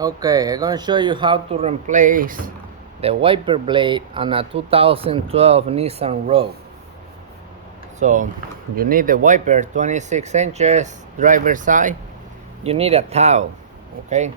Okay, I'm gonna show you how to replace the wiper blade on a 2012 Nissan Rogue. So you need the wiper 26 inches driver's side. You need a towel, okay?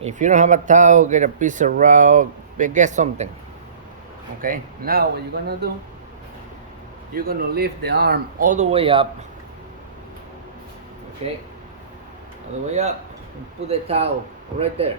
If you don't have a towel, get a piece of rug, get something. Okay, now what you're gonna do, you're gonna lift the arm all the way up, okay? All the way up and put the towel right there.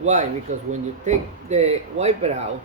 Why? Because when you take the wiper out,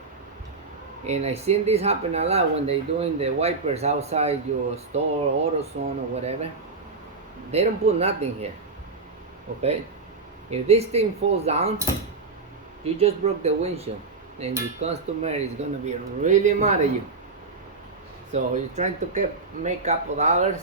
and I've seen this happen a lot when they're doing the wipers outside your store, AutoZone or whatever, they don't put nothing here, okay? If this thing falls down, you just broke the windshield, and your customer is gonna be really mad at you. So you're trying to make a couple dollars,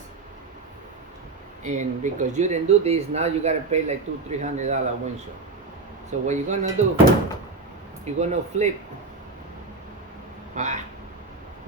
and because you didn't do this, now you gotta pay like $200-300 windshield. So what you're gonna do, you're gonna flip. Let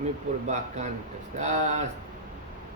me put it back on because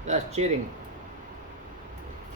that's cheating.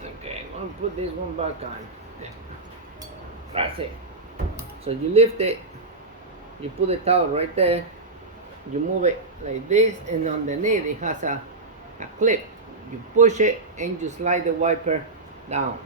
Okay, I'm gonna put this one back on. That's it. So you lift it, you put the towel right there, you move it like this, and underneath it has a clip. You push it and you slide the wiper down.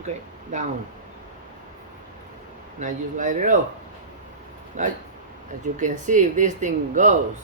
Okay, down. Now you slide it off. Now, as you can see, if this thing goes,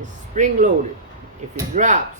it's spring loaded. If it drops,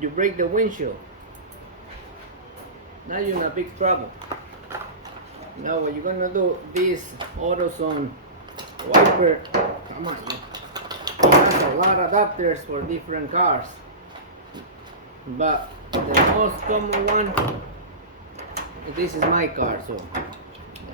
you break the windshield. Now you're in a big trouble. Now what you're gonna do, this AutoZone wiper, come on, it has a lot of adapters for different cars, but the most common one, this is my car, so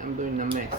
I'm doing a mess.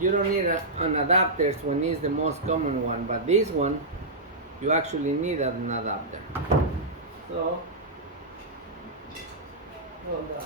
You don't need an adapter when it's the most common one, but this one, you actually need an adapter. So, hold on.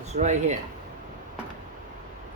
It's right here.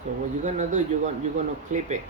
So what you're gonna do, you're gonna clip it.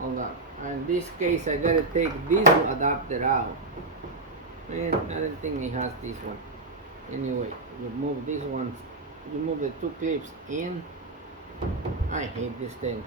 Hold on. In this case, I gotta take this adapter out. Man, I don't think it has this one. Anyway, you move this one. You move the two clips in. I hate these things.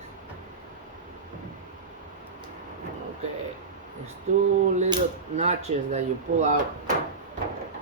Okay, there's two little notches that you pull out.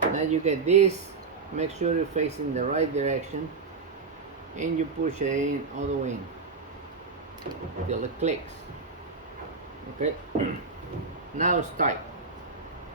Now you get this. Make sure you're facing the right direction, and you push it in all the way in till it clicks. Okay. Now it's tight.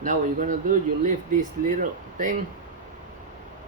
Now what you're gonna do, you lift this little thing.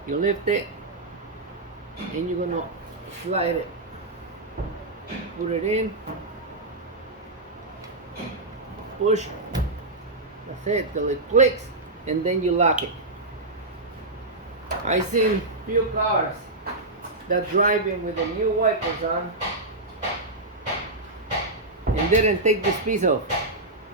You lift it, and you're gonna slide it. Put it in. Push. That's it till it clicks, and then you lock it. I seen few cars that driving with the new wipers on and didn't take this piece off.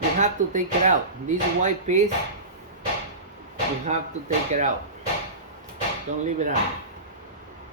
You have to take it out. This white piece, you have to take it out. Don't leave it on.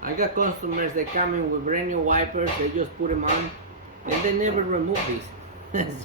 I got customers that come in with brand new wipers, they just put them on and they never remove these.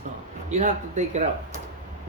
So you have to take it out.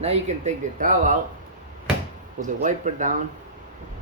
Now you can take the towel out, put the wiper down,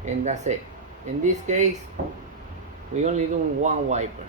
and that's it. In this case, we only doing one wiper.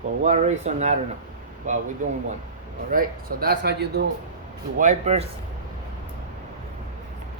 For what reason, I don't know, but we're doing one. Alright, so that's how you do the wipers.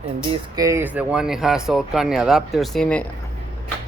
In this case, the one that has all kind of adapters in it.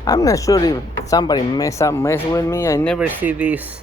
I'm not sure if somebody mess with me. I never see these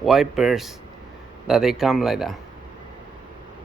wipers that they come like that.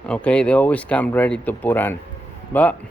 Okay, they always come ready to put on, but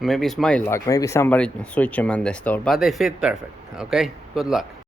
maybe it's my luck. Maybe somebody switch them on the store, but they fit perfect. Okay, good luck.